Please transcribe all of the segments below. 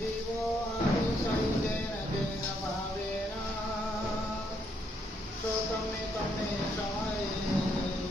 जीवो आविसंजेन जेन भावेन स्वतमे तमे समये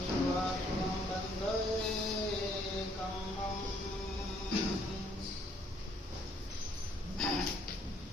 शुभाशुभं बंधये कम्मम्।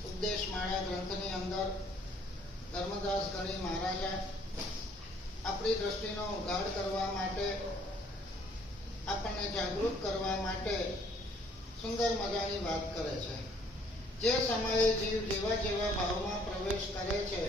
उपदेश माळा ग्रंथनी अंदर धर्मदास गणी महाराजा अपनी दृष्टिनो उघाड़ करवा माटे आपने जागृत करवा माटे सुंदर मजानी बात करे छे। जे समये जीव जेवा जेवा भावमां प्रवेश करे छे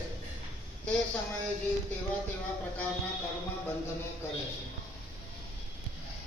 ते समये जीव तेवा तेवा प्रकारना कर्म बंधने करे छे।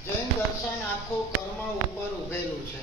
जैन दर्शन आखो कर्म उपर उभेલું છે।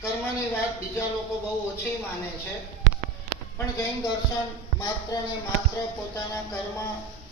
કર્મની વાત બીજા લોકો બહુ ઓછી માને છે, પણ જૈન દર્શન માત્ર ને માત્ર પોતાના કર્મ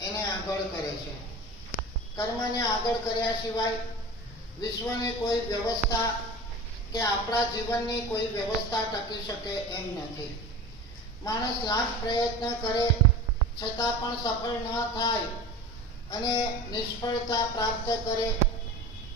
એને આગળ કરે છે। કર્મને આગળ કર્યા સિવાય વિશ્વની કોઈ વ્યવસ્થા કે આપણા જીવનની કોઈ વ્યવસ્થા ટકી શકે એમ નથી। માણસ લાખ પ્રયત્ન કરે છતાં પણ સફળ ન થાય અને નિષ્ફળતા પ્રાપ્ત કરે,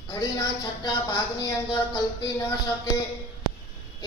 ઘડીના છઠ્ઠા ભાગની અંદર કલ્પી ન શકે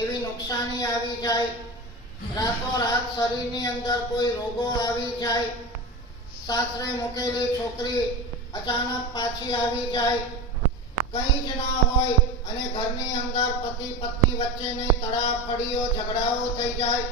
એવી નુકસાની આવી જાય, રાતોરાત શરીરની અંદર કોઈ રોગો આવી જાય, સાસરે મૂકેલી છોકરી અચાનક પાછી આવી જાય, કંઈ જ ના હોય અને ઘરની અંદર પતિ પત્ની વચ્ચેની તડાફડીઓ ઝઘડાઓ થઈ જાય।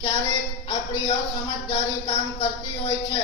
ક્યારેક આપણી અસમજદારી કામ કરતી હોય છે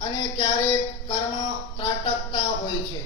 અને ક્યારેક કર્મ ત્રાટકતા હોય છે।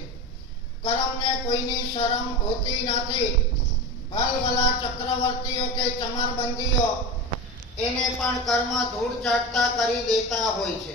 કર્મને કોઈની શરમ હોતી નથી। ભલભલા ચક્રવર્તીઓ કે ચમરબંધીઓ એને પણ કર્મ ધૂળ ચાટતા કરી દેતા હોય છે।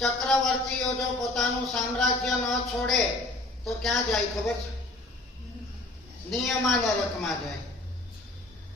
ચક્રવર્તીઓ જો પોતાનું સામ્રાજ્ય ન છોડે તો ક્યાં જાય ખબર છે? નિયમા નરકમાં જાય।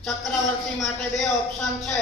ચક્રવર્તી માટે બે ઓપ્શન છે,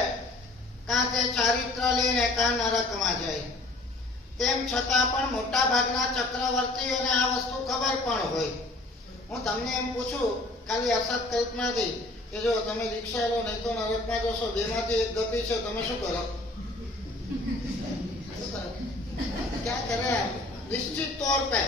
કાં તે ચારિત્ર લઈને કાં નરકમાં જાય। તેમ છતાં પણ મોટા ભાગના ચક્રવર્તીઓને આ વસ્તુ ખબર પણ હોય। હું તમને એમ પૂછું ખાલી અસત કલ્પનાથી કે જો તમે રિક્ષા લો નહીં તો નરકમાં જશો, બેમાંથી એક ગતિ છે, તમે શું કરો? क्या करे? निश्चित तौर पे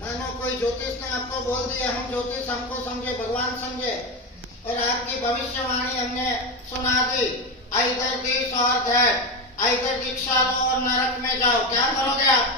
मानो कोई ज्योतिष ने आपको बोल दिया हम ज्योतिष हमको समझे, भगवान समझे और आपकी भविष्यवाणी हमने सुना दी, आइदर दिस और दैट, आइदर दीक्षा लो और नरक में जाओ, क्या करोगे आप?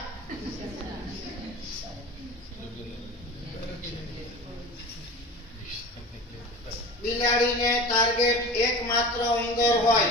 બિલાડી ને ટાર્ગેટ એકમાત્ર ઉંદર હોય,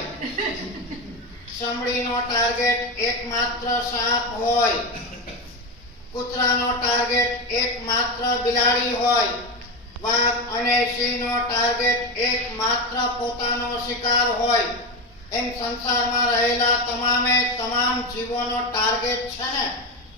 ચમડીનો ટાર્ગેટ એકમાત્ર સાપ હોય, કૂતરાનો ટાર્ગેટ એકમાત્ર બિલાડી હોય, વાઘ અને સિંહનો ટાર્ગેટ એકમાત્ર પોતાનો શિકાર હોય। એમ સંસારમાં રહેલા તમામે તમામ જીવોનો ટાર્ગેટ છે ને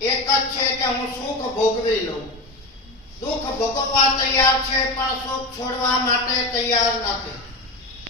એક જ છે કે હું સુખ ભોગવી લઉં। दुख भोगवा तैयार छे पण सुख छोड़वा माटे तैयार नहीं।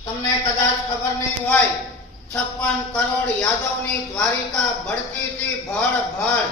तमने कदाच खबर नहीं होय 56 करोड़ यादवनी द्वारिका बढ़ती थी भड़ भड़।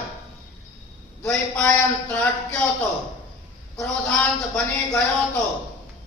द्वैपायन त्राटक्यो तो, क्रोधांत बनी गयो तो,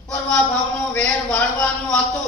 पूर्वाभावनो वेर वाळवानो हतो।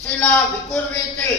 शिला विकुरवी थी,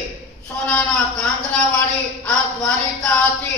सोनाना कांगरावाળી आ द्वारिका हती।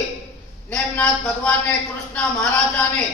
नेमनाथ भगवान ने कृष्ण महाराजा ने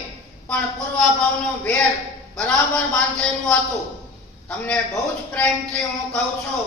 પણ પૂર્વાભાવનો વેર બરાબર બાંધેલું હતું। તમને બહુ જ પ્રેમથી હું કહું છું,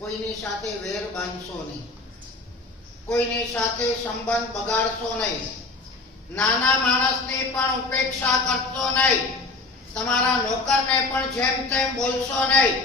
કોઈની સાથે વેર બાંધશો નહીં, કોઈની સાથે સંબંધ બગાડશો નહીં, નાના માણસની પણ ઉપેક્ષા કરશો નહીં, તમારા નોકરને પણ જેમ તેમ બોલશો નહીં।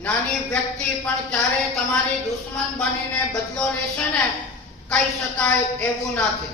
નાની વ્યક્તિ પણ ક્યારે તમારી દુશ્મન બનીને બદલો લેશે ને કહી શકાય એવું નથી,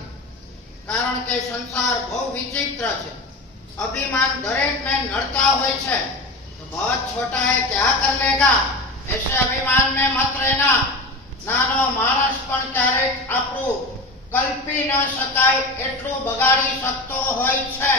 કારણ કે સંસાર બહુ વિચિત્ર છે। अभिमान दरेक में नड़ता हुए छे, तो बहुत छोटा है क्या कर लेगा, ऐसे अभिमान में मत रहना। नानो मानस पण क्यारेक आपणु कल्पी न शकाय एटलुं बगाड़ी सकतो होय छे।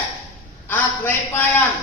आ द्वैपायन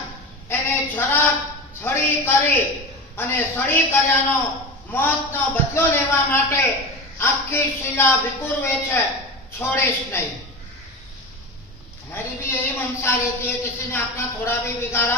एने जरा छड़ी करी अने सड़ी कर्यानो मौतनो बदलो लेवा माटे आखी शिला विकुरवे छे, छोड़ीश नहीं। हमारी भी यही मंशा रहती है, किसी ने अपना थोड़ा भी बिगाड़ा,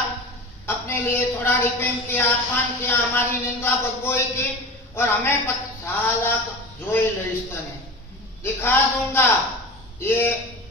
अपने लिए थोड़ा डिपेंड किया, अपमान किया, हमारी निंदा बदगोई की और हमें साला जोई लईश तने दिखा दूंगा, ये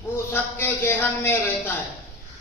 वो सबके जेहन में रहता है।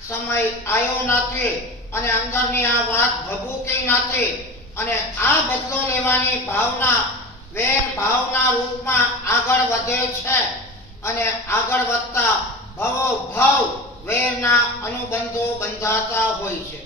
समय आयो નથી અને અંદરની આ વાત ભભૂકી નથી અને આ બદલો લેવાની ભાવના વેર ભાવના રૂપમાં આગળ વધે છે અને આગળ વધતા ભવો ભાવ વેરના અનુબંધો બંધાતા હોય છે.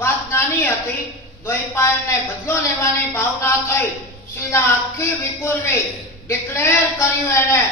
વાત નાની હતી. દ્વૈપાયનને બદલો લેવાની ભાવના થઈ. શીલા આખી વિપુર્વી ડિક્લેર કર્યું એને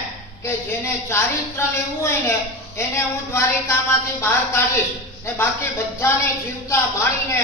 કે જેને ચારિત્ર લેવું હોય ને એને હું દ્વારિકામાંથી બહાર કાઢીશ ને બાકી બધાને જીવતા બાળીને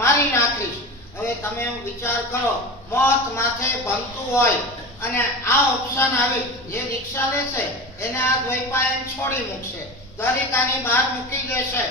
મારી નાખીશ. હવે તમે વિચાર કરો, મોત માથે ભંગતું હોય અને આ ઓપ્શન આવી, જે દીક્ષા લેશે એને આ દ્વૈપાયન છોડી મૂકશે, દ્વારિકાની બહાર મૂકી દેશે.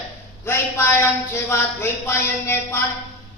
દ્વૈપાયન જેવા દ્વૈપાયનને પણ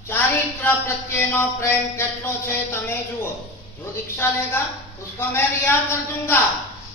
ચારિત્ર પ્રત્યેનો પ્રેમ કેટલો છે તમે જુઓ. જો દીક્ષા લેगा उसको मैं रिहा कर दूंगा.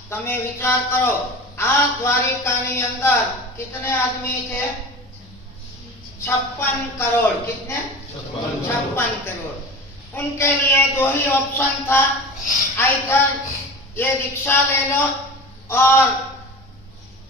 તમે વિચાર કરો, આ દ્વારિકાની અંદર कितने आदमी थे? 56 करोड़. कितने? 56 करोड़. उनके लिए दो ही ऑप्शन था, आइधर ये दीक्षा ले लो और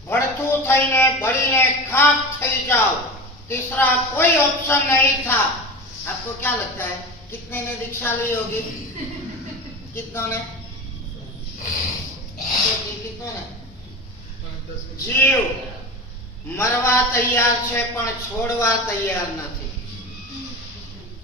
भड़थू थईने बड़ीने खाक थई जाओ. तीसरा कोई ऑप्शन नहीं था. आपको क्या लगता है कितने ने दीक्षा ली होगी? कितनों ने? कितनों ने? जीव मरवा तैयार છે પણ છોડવા તૈયાર નથી.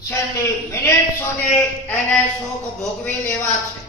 છેલ્લી મિનિટ સુધી એને સુખ ભોગવી લેવા છે,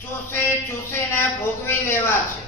ચૂસીને ભોગવી લેવા છે.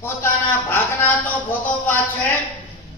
પોતાના ભાગના તો ભોગવવા છે,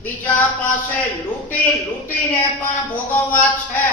બીજા પાસે લૂંટીને પણ ભોગવવા છે.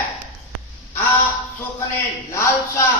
આ સુખને લાલસા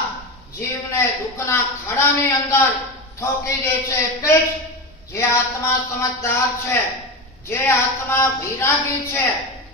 જીવને દુઃખના ખાડાની અંદર ઠોકી દે છે. એટલે જ જે આત્મા સમજદાર છે, જે આત્મા વિરાગી છે,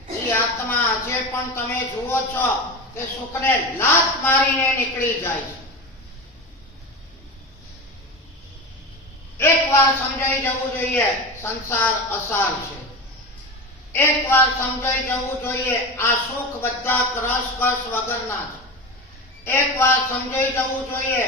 એ આત્મા આજે પણ તમે જુઓ છો કે સુખને લાત મારીને નીકળી જાય છે. એક વાર સમજાઈ જવું જોઈએ સંસાર અસાર છે. એક વાર સમજાઈ જવું જોઈએ આ સુખ બધા રસ વગરના છે. એક વાર સમજાઈ જવું જોઈએ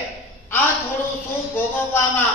આ થોડું સુખ ભોગવવામાં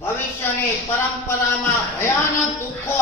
ભવિષ્યની પરંપરામાં ભયાનક દુઃખો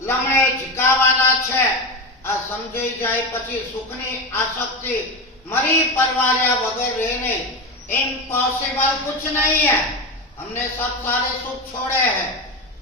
લમણે ઝીકાવાના છે. આ સમજાઈ જાય પછી સુખની આસક્તિ મરી પરવાર્યા वगैर रहे नहीं. इम्पॉसिबल कुछ नहीं है. हमने सब सारे सुख छोड़े हैं,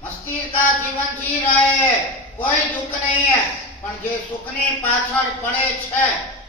मस्ती का जीवन जी रहे हैं, कोई दुख नहीं है. પણ જે સુખની પાછળ પડે છે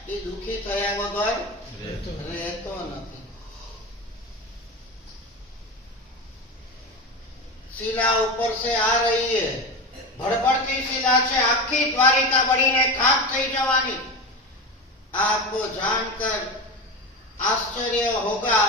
એ દુખી થયા વગર રહેતો નથી. शिला ऊपर से आ रही है, भड़बड़ती शिला से आखी द्वारिका बड़ीने खाक थई जवानी. आपको जानकर आश्चर्य होगा,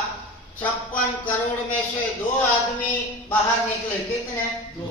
56 करोड़ में से 2 आदमी बाहर निकले. कितने? 2.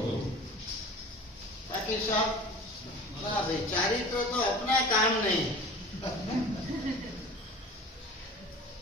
बाकी सब भाई चारित्र तो अपना काम नहीं.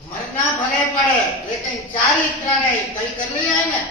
मरना भले पड़े लेकिन चारित्र नहीं. कहीं कर लिया है ना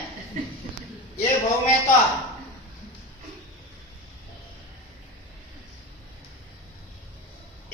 ये भाव में तो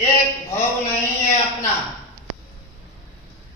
एक भाव नहीं है अपना.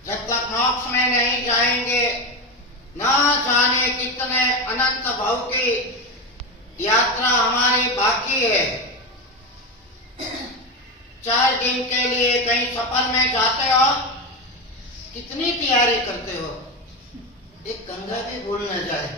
जब तक मोक्ष में नहीं जाएंगे, ना जाने कितने अनंत भाव की यात्रा हमारी बाकी है. 4 दिन के लिए कहीं सफर में जाते हो, कितनी तैयारी करते हो? एक कंघा भी भूल न जाए.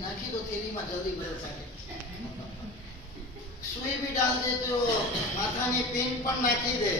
नाखी तो थैली में जल्दी भर सके. सुई भी डाल देते हो, माथा ने पिन पर नाखी दे.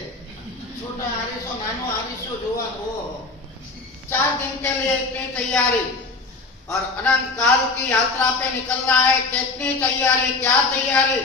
छोटा आरिसो नानो आरिसो जोवा हो. 4 दिन के लिए इतनी तैयारी और अनंत काल की यात्रा पे निकलना है. कितनी तैयारी, क्या तैयारी?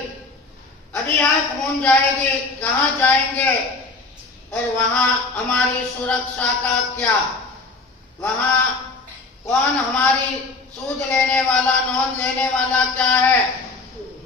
अभी आंख मूंद जाएगी, कहाँ जाएंगे और वहां हमारी सुरक्षा का क्या? वहां कौन हमारी सूद लेने वाला, नोंद लेने वाला क्या है?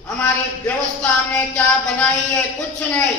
हमारी व्यवस्था हमने क्या बनाई है? कुछ नहीं.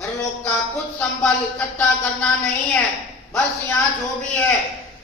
परलोक का कुछ संबल इकट्ठा करना नहीं है. बस यहाँ जो भी है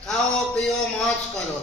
खाओ पियो मौज करो.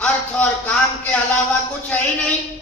अर्थ और काम के अलावा कुछ है ही नहीं.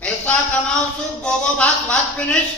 पैसा कमाओ, सुख भोगो, बात फिनिश.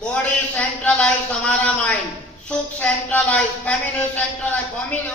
बॉडी सेंट्रलाइज हमारा माइंड, सुख centralise, family centralise, family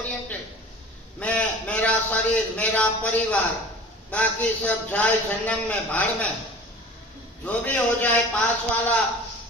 oriented. मैं, मेरा शरीर, मेरा परिवार, बाकी सब जाए जन्म में, भाड़ में। जो भी हो जाए,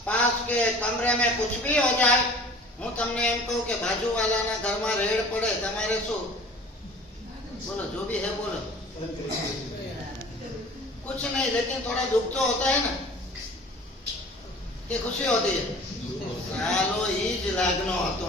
पास के कमरे में कुछ भी हो जाए, हूँ तमने एम कहूं कि बाजू वाला ना घर में रेड पड़े, तमारे शू बोलो, जो भी है बोलो। कुछ नहीं, लेकिन थोड़ा दुख तो होता है ना, कि खुशी होती है। सालो ही लागनो होतो,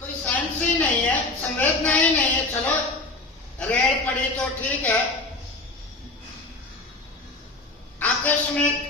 कोई सेंस ही नहीं है, संवेदना ही नहीं है। चलो रेड पड़ी तो ठीक है, आकस्मिक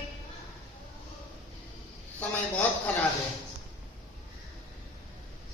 समय बहुत खराब है,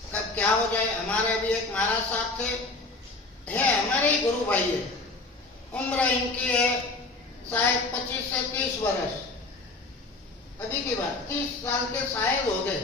कब क्या हो जाए। हमारे अभी एक महाराज साहब थे, है हमारे ही गुरु भाई है, उम्र इनकी है शायद 25 से 30 वर्ष, अभी की बात, 30 साल के शायद हो गए।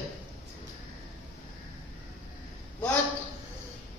बहुत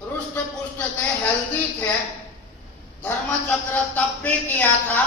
रुष्ट पुष्ट थे, हेल्दी थे, धर्म चक्र तब भी किया था।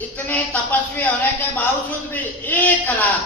इतने तपस्वी होने के बावजूद भी एक रात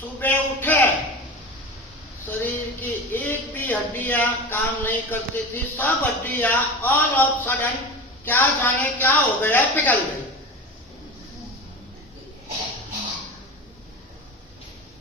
सुबह उठे, शरीर की एक भी हड्डियां काम नहीं करती थी, सब हड्डियां ऑल ऑफ सडन क्या जाने क्या हो गया, पिघल गई।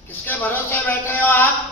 किसके भरोसे बैठे हो आप?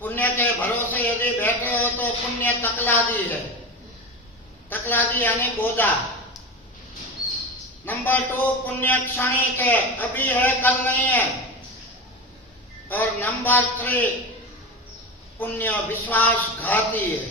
पुण्य के भरोसे यदि बैठे हो तो पुण्य तकलादी है। तकलादी यानी गोदा। नंबर 2 पुण्य क्षणिक है, अभी है कल नहीं है। और नंबर 3 पुण्य विश्वासघाती है।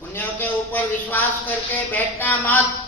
पुण्य के ऊपर विश्वास करके बैठना मत।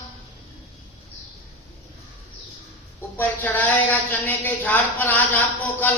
ऊपर चढ़ाएगा चने के झाड़ पर, आज आपको कल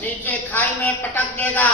नीचे खाई में पटक देगा।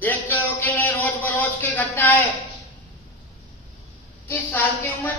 देखते हो कि नहीं रोज बरोज की घटनाएं। 30 साल की उम्र,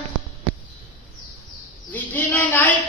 विधि ने नाइट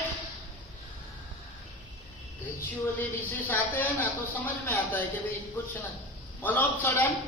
रिचुअली डिसीज आते हैं ना, तो समझ में आता है कि भाई कुछ ना, ऑल ऑफ सडन।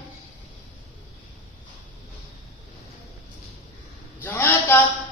जहां तक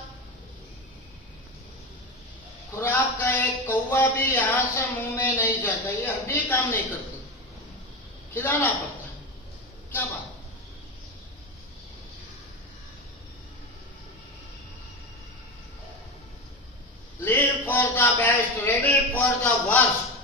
खुराक का एक कौवा भी यहां से मुंह में नहीं जाता, ये हड्डी काम नहीं करती, खिलाना पड़ता है। क्या बात। Live for the best, ready for the worst.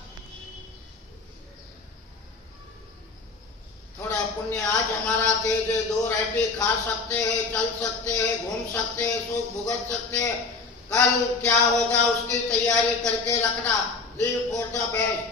थोड़ा पुण्य आज हमारा तेज है, 2 रोटी खा सकते हैं, चल सकते हैं, घूम सकते हैं, सुख भुगत सकते हैं। कल क्या होगा उसकी तैयारी करके रखना। लिव फॉर द बेस्ट,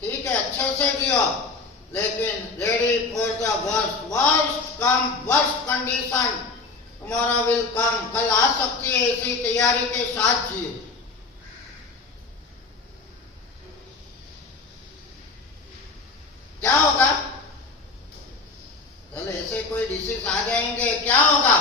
ठीक है, अच्छे से जियो, लेकिन ready for the worst. Worst come, worst condition tomorrow will come, कल आ सकती है, इसी तैयारी के साथ जिए। क्या होगा? कल ऐसे कोई डिसीज आ जाएंगे, क्या होगा?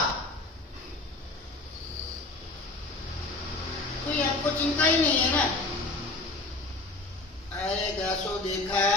कोई आपको चिंता ही नहीं है ना। आएगा सो देखा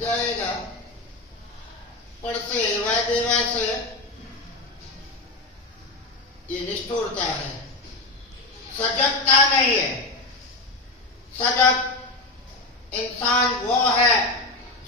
जाएगा, पर से हेवा देवा से ये निष्ठुरता है, सजगता नहीं है। सजग इंसान वो है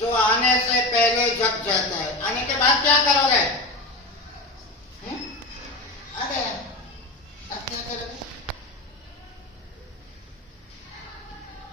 जो आने से पहले जग जाता है। आने के बाद क्या करोगे? आ गया, अब क्या करोगे?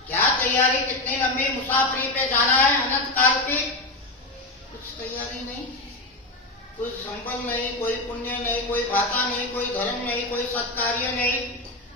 क्या तैयारी, कितनी लंबी मुसाफरी पे जाना है अनंत काल की? कुछ तैयारी नहीं, कोई संबल नहीं, कोई पुण्य नहीं, कोई भाषा नहीं, कोई धर्म नहीं, कोई सत्कार्य नहीं,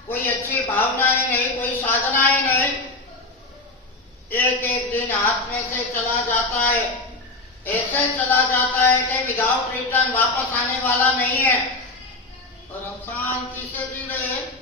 कोई अच्छी भावनाएं नहीं, कोई साधनाएं नहीं। एक एक दिन हाथ में से चला जाता है, ऐसे चला जाता है कि विदाउट रिटर्न वापस आने वाला नहीं है, और हम शांति से जी रहे हैं।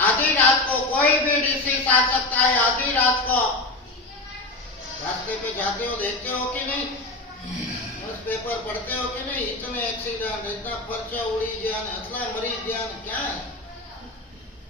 आधी रात को कोई भी डिसीज आ सकता है। आधी रात को रास्ते पे जाते हो, देखते हो कि नहीं, न्यूज पेपर पढ़ते हो कि नहीं, इतने एक्सीडेंट, इतना पर्चा उड़ी गया, इतना मरी गया, क्या है?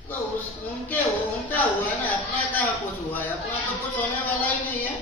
तो उनका हुआ है ना, अपना कहाँ कुछ हुआ है? अपना तो कुछ होने वाला ही नहीं है।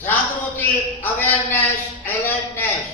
जागृति, अवेयरनेस, अलर्टनेस।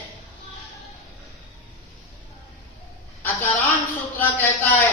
आचारांश सूत्र कहता है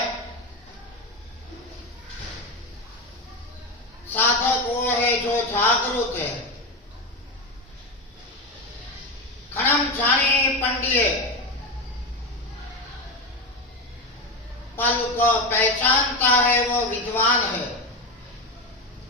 साधक वो है जो जागृत है। खणम जानी पंडिये, पल को पहचानता है वो विद्वान है।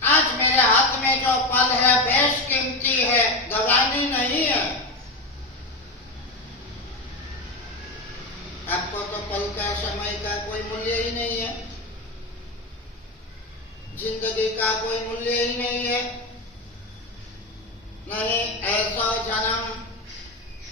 आज मेरे हाथ में जो पल है बेशकीमती है, गवानी नहीं है। आपको तो पल का, समय का कोई मूल्य ही नहीं है, जिंदगी का कोई मूल्य ही नहीं है। नहीं ऐसा जन्म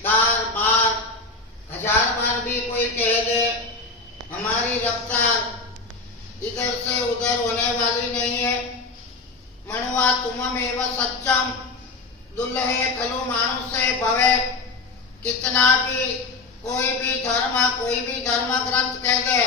बार बार, 1000 बार भी कोई कह दे, हमारी रफ्तार इधर से उधर होने वाली नहीं है। मणवा तुममेव सत्यम दुल्हे खलु मानुषे भवे। कितना भी कोई भी धर्म ग्रंथ कह दे,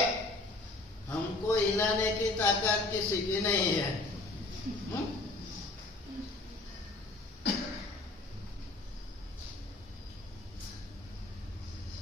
हमको हिलाने की ताकत किसी की नहीं है।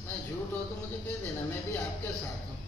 मैं झूठ हो तो मुझे कह देना, मैं भी आपके साथ हूं।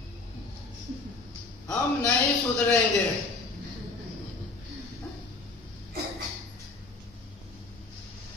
हम नहीं सुधरेंगे।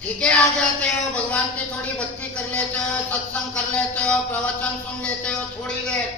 ठीक है, आ जाते हो, भगवान की थोड़ी भक्ति कर लेते हो, सत्संग कर लेते हो, प्रवचन सुन लेते हो थोड़ी देर।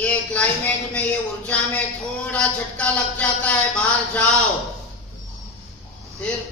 ये क्लाइमेट में, ये ऊर्जा में थोड़ा झटका लग जाता है, बाहर जाओ, फिर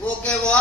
वो के वो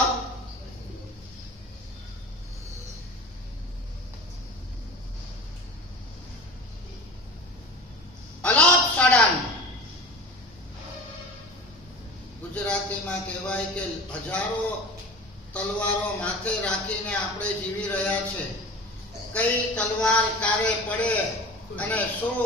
અલાપ સડન। ગુજરાતીમાં કહેવાય કે હજારો તલવારો માથે રાખીને આપણે જીવી રહ્યા છે। કઈ તલવાર કારે પડે અને શું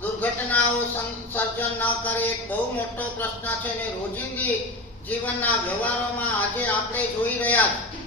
દુર્ઘટનાઓ સર્જન ન કરે, એક બહુ મોટો પ્રશ્ન છે ને રોજિંદી જીવનના વ્યવહારોમાં આજે આપણે જોઈ રહ્યા છીએ।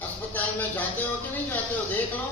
अस्पताल में जाते हो कि नहीं जाते हो, देख लो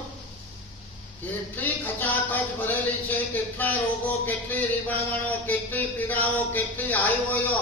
કેટલી ખચાખચ ભરેલી છે, કેટલા રોગો, કેટલી રીબાણો, કેટલી પીડાઓ, કેટલી આયુઓ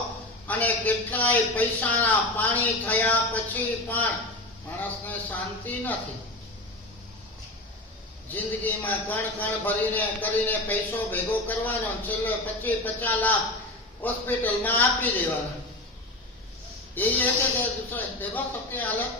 અને કેટલાય પૈસાના પાણી થયા પછી પણ માણસને શાંતિ નથી। જિંદગીમાં કણ કણ ભરીને કરીને પૈસો ભેગો કરવાનો, છેલ્લે 25-50 લાખ હોસ્પિટલમાં આપી દેવાના। यही है कि दूसरा देखो सबकी हालत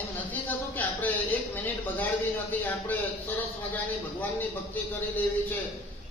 એમ નથી થતું કે આપણે 1 મિનિટ બગાડવી નથી, આપણે સરસ મજાની ભગવાનની ભક્તિ કરી લેવી છે,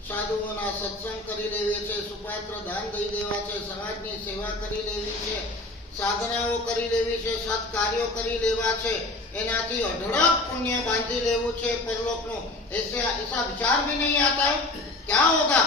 સાધુઓના સત્સંગ કરી લેવી છે, સુપાત્ર દાન દઈ દેવા છે, સમાજની સેવા કરી લેવી છે, સાધનાઓ કરી લેવી છે, સત્કાર્યો કરી લેવા છે, એનાથી અઢળક પુણ્ય બાંધી લેવું છે પરલોકનું। ऐसा विचार भी नहीं आता है, क्या होगा?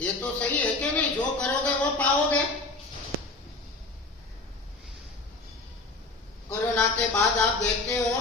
ये तो सही है कि नहीं, जो करोगे वो पाओगे। कोरोना के बाद आप देखते हो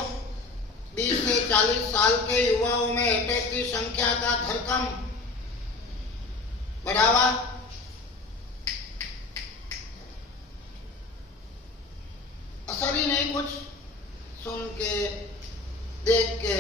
20 से 40 साल के युवाओं में अटैक की संख्या का धरकम बढ़ावा। असर ही नहीं कुछ, सुन के देख के।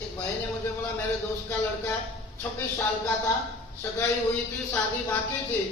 एक भाई ने मुझे बोला मेरे दोस्त का लड़का 26 साल का था, सगाई हुई थी, शादी बाकी थी,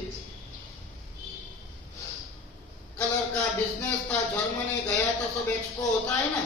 कलर का बिजनेस था, जर्मनी गया था, सब एक्सपो होता है ना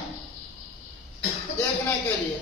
देखने के लिए,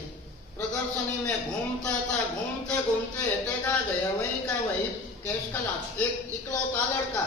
प्रदर्शनी में घूमता था, घूमते घूमते अटैक आ गया, वही का वही कैश का लाश। एक इकलौता लड़का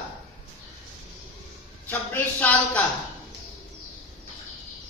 26 साल का,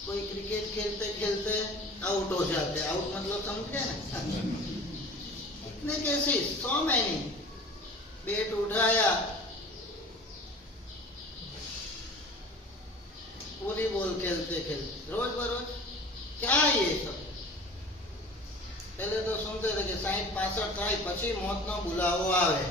कोई क्रिकेट खेलते खेलते आउट हो जाते, आउट मतलब समझे ना, इतने केसेस 100 में नहीं, बैट उठाया, पूरी बॉल खेलते खेलते रोज बरोज। क्या ये सब? पहले तो सुनते थे कि 60-65 થાય પછી મોતનો બુલાવો આવે,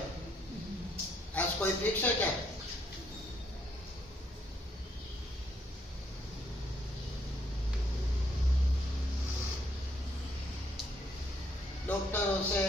आज कोई फिक्स है क्या? डॉक्टरों से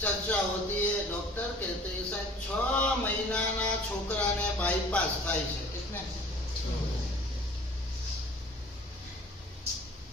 चर्चा चर्चा होती है, डॉक्टर कहते हैं साहब 6 મહિનાના છોકરાને બાયપાસ થાય છે। कितने?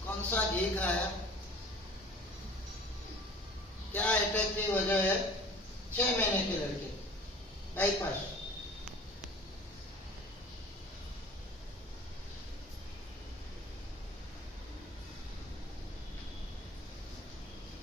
कौन सा घी खाया? क्या अटैक की वजह है? 6 महीने के लड़के बाईपास।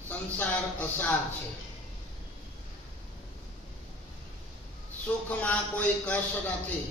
संसार असार છે। સુખમાં કોઈ કશ નથી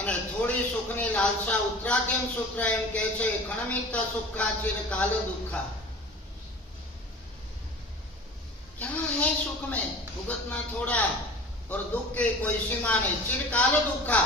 અને થોડી સુખની લાલસા ઉત્તરાખંડ સૂત્ર એમ કહે છે ખણમિત સુખા ચિરકાલ દુઃખા। क्या है सुख में? भुगतना थोड़ा और दुख के कोई सीमा नहीं। चिरकाल दुखा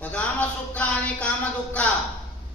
पगाम सुखा आणि काम दुखा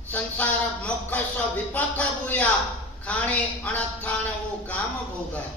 संसार मोक्ष विपक्ष भूया खाणे अणथाण वो काम भोगा।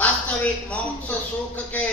वास्तविक मोक्ष सुख के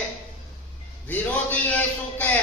विरोधी है सुख है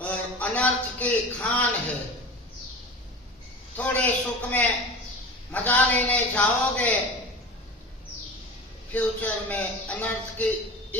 और अनर्थ की खान है। थोड़े सुख में मजा लेने जाओगे, फ्यूचर में अनर्थ की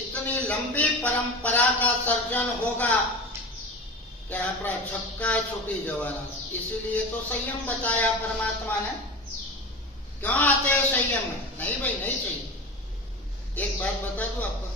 इतनी लंबी परंपरा का सर्जन होगा कि अपना छक्का छूटी जवाना। इसीलिए तो संयम बताया परमात्मा ने। क्यों आते हैं संयम में? नहीं भाई नहीं चाहिए। एक बात बता दो आपको,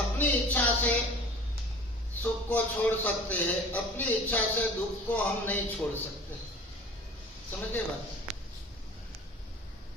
अपनी इच्छा से सुख को छोड़ सकते हैं, अपनी इच्छा से दुख को हम नहीं छोड़ सकते। समझ गए बात?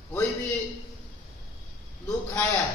कोई भी दुख आया,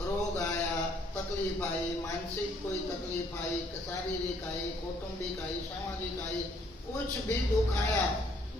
रोग आया, तकलीफ आई, मानसिक कोई तकलीफ आई, शारीरिक आई, कौटुंबिक आई, सामाजिक आई, कुछ भी दुख आया,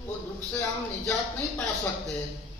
वो दुख से हम निजात नहीं पा सकते।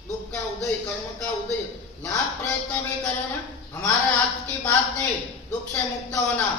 दुख का उदय, कर्म का उदय, लाख प्रयत्न भी करो ना, हमारे हाथ की बात नहीं दुख से मुक्त होना।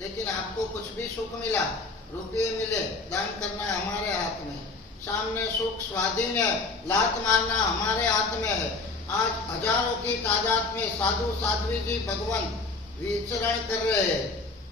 लेकिन आपको कुछ भी सुख मिला, रुपये मिले, दान करना हमारे हाथ में। सामने सुख स्वाधीन है, लात मारना हमारे हाथ में है। आज हजारों की तादाद में साधु साध्वी जी भगवान विचरण कर रहे हैं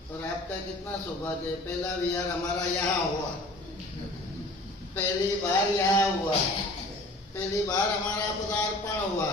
और आपका कितना सौभाग्य। पहला विहार हमारा यहाँ हुआ, पहली बार यहाँ हुआ, पहली बार हमारा पदार्पण हुआ।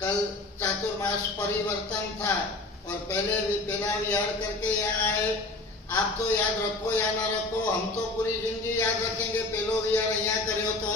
कल चातुर्मास परिवर्तन था और पहले भी पहला विहार करके यहाँ आए। आप तो याद रखो या ना रखो, हम तो पूरी जिंदगी याद रखेंगे। पहलो विहार यहाँ करो तो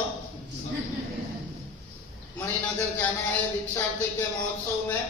मणिनगर जाना है दीक्षार्थी के महोत्सव में,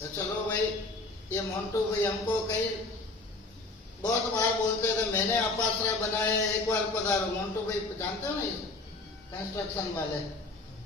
तो चलो भाई। ये मोन्टू भाई हमको कई बहुत बार बोलते थे मैंने अपासरा बनाया है, एक बार पधारो। मोन्टू भाई जानते हो ना, कंस्ट्रक्शन वाले,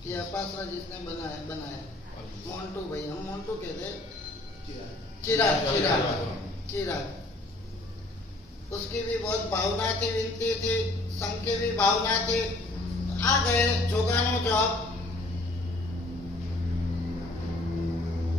ये अपासरा जिसने बनाया मोन्टू भाई, हम मोन्टू कहते, चिराग। उसकी भी बहुत भावना थी, विनती थी, संघ की भी भावना थी। आ गए जोगानो जॉब।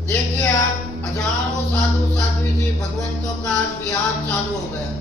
देखिए आप, हजारों साधु साध्वी जी भगवंतों का विहार चालू हो गया।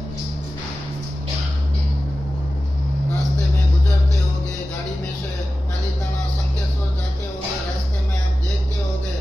रास्ते में गुजरते होगे, गाड़ी में से पालीताना संकेश्वर जाते होगे, रास्ते में आप देखते होगे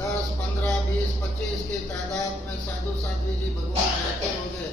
10, 15, 20, 25 की तादाद में साधु साध्वी जी भगवान जाते होंगे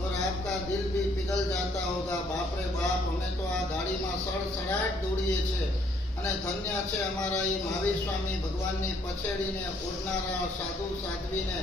और आपका दिल भी पिघल जाता होगा। बाप रे बाप, हमें तो आ गाड़ी में सड़सड़ाट दौड़ीए छे અને ધન્ય છે અમારા એ મહાવીર સ્વામી ભગવાનની પછેડીને ઉડનારા સાધુ સાધ્વીને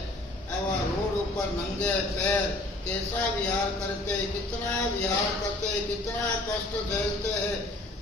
આવા રોડ ઉપર નંગે पैर कैसा विहार करते, कितना विहार करते, कितना कष्ट झेलते हैं,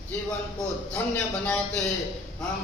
जीवन को धन्य बनाते हैं। हम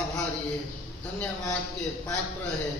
आभारी है, धन्यवाद के पात्र है।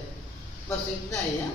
बस इतना ही है।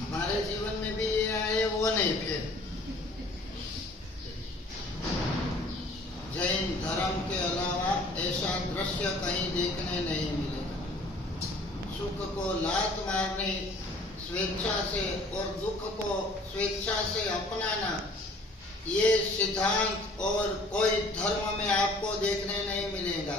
हमारे जीवन में भी ये आए वो नहीं। फिर जैन धर्म के अलावा ऐसा दृश्य कहीं देखने नहीं मिलेगा। सुख को लात मारने स्वेच्छा से और दुख को स्वेच्छा से अपनाना, ये सिद्धांत और कोई धर्म में आपको देखने नहीं मिलेगा।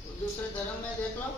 तो दूसरे धर्म में देख लो,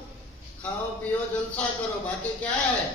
खाओ पियो जलसा करो, बाकी क्या है?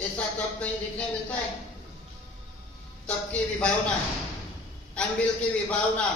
ऐसा तब कहीं दिखने मिलता है? तब की विभावना, अम्बिल की विभावना,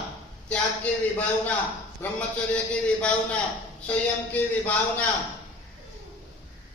त्याग की विभावना, ब्रह्मचर्य की विभावना, संयम की विभावना,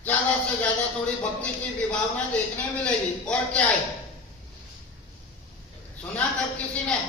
ज्यादा से ज्यादा थोड़ी भक्ति की विभावना देखने मिलेगी। और क्या है, सुना कब किसी ने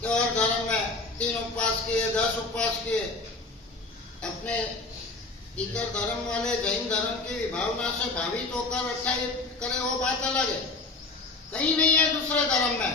कि और धर्म में 3 उपवास किए, 10 उपवास किए? अपने इतर धर्म वाले जैन धर्म की विभावना से भावित होकर अच्छा ये करे, वो बात अलग है। कहीं नहीं है दूसरे धर्म में।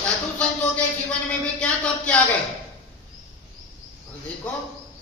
साधु संतों के जीवन में भी क्या तप त्याग है। और देखो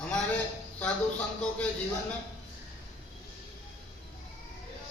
हमारे साधु संतों के जीवन में,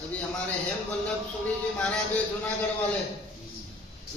अभी हमारे हेम वल्लभ सूरी जी महाराज है जूनागढ़ वाले,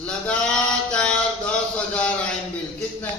लगातार 10,000 आइन बिल, कितने?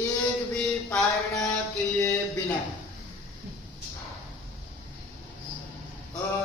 एक भी पारणा किए बिना। और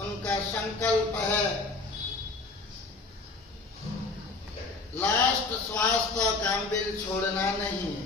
उनका संकल्प है लास्ट श्वास तक कामबिल छोड़ना नहीं है।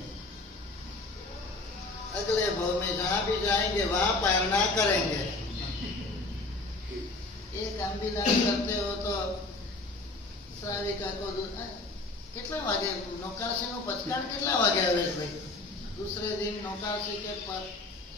अगले भाव में जहां भी जाएंगे वहां पारणा करेंगे। एक आंबीदान करते हो तो श्राविका को કેટલા વાગે નોકારસીનું પચકાણ કેટલા વાગે આવે છે ભાઈ? दूसरे दिन नौकासी के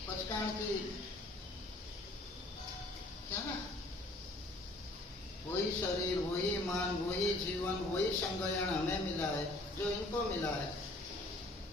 पचकाण की क्या ना, वही शरीर, वही मन, वही जीवन, वही संज्ञान हमें मिला है जो इनको मिला है।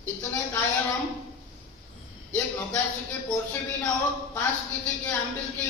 इतने कायर हम, एक नौकासी के पोर्से भी ना हो, 5 तिथि के आंबिल की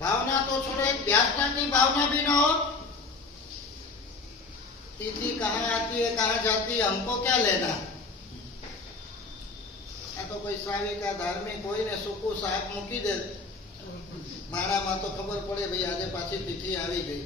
भावना तो छोड़ो, एक व्यासना की भावना भी ना हो। तिथि कहाँ आती है कहाँ जाती है हमको क्या लेना। तो कोई श्राविका धार्मिक कोई ने सूकू शाक मूकी दे माड़ा में तो खबर पड़े भाई आज पाછી तिथि આવી गई।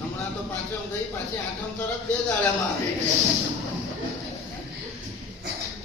हमणा तो 5મ गई, पाછી 8મ तरफ 2 दाड़ा में આવી गई।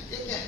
ठीक है,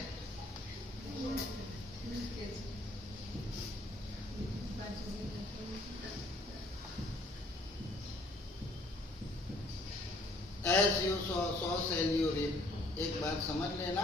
As you saw, so shall you reap। एक बात समझ लेना,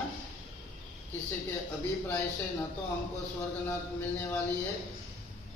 किसी के अभिप्राय से न तो हमको स्वर्ग नरक मिलने वाली है,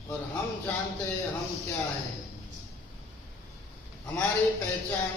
और हम जानते हैं हम क्या है। हमारी पहचान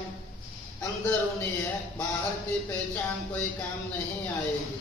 अंदरूनी है, बाहर की पहचान कोई काम नहीं आएगी।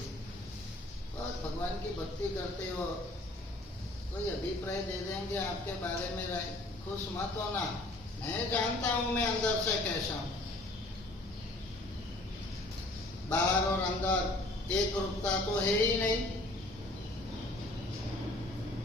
और भगवान की भक्ति करते हो, कोई अभिप्राय दे देंगे आपके बारे में, खुश मत होना। मैं जानता हूं मैं अंदर से कैसा हूं। बाहर और अंदर एक रूपता तो है ही नहीं।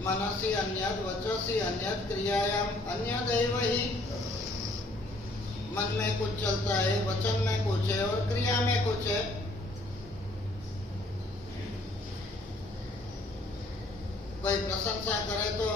मनसी अन्यद, वचसी अन्यद, क्रियायाम अन्यद एव ही। मन में कुछ चलता है, वचन में कुछ है और क्रिया में कुछ है। कोई प्रशंसा करे तो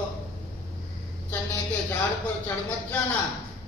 चने के झाड़ पर चढ़ मत जाना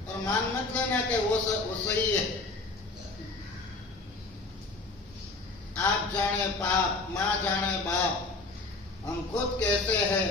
और मान मत लेना कि वो सही है। आप जाने पाप, माँ जाने बाप, हम खुद कैसे हैं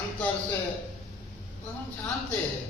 अंतर से तो हम जानते हैं।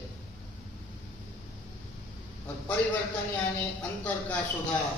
और परिवर्तन यानी अंतर का सुधार।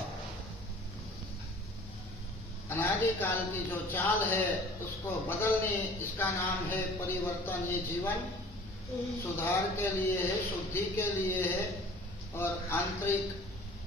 अनादिकाल की जो चाल है उसको बदलने, इसका नाम है परिवर्तन। ये जीवन सुधार के लिए है, शुद्धि के लिए है और आंतरिक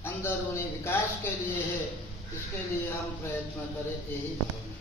अंदरूनी विकास के लिए है। इसके लिए हम प्रयत्न करें, यही धन्यवाद।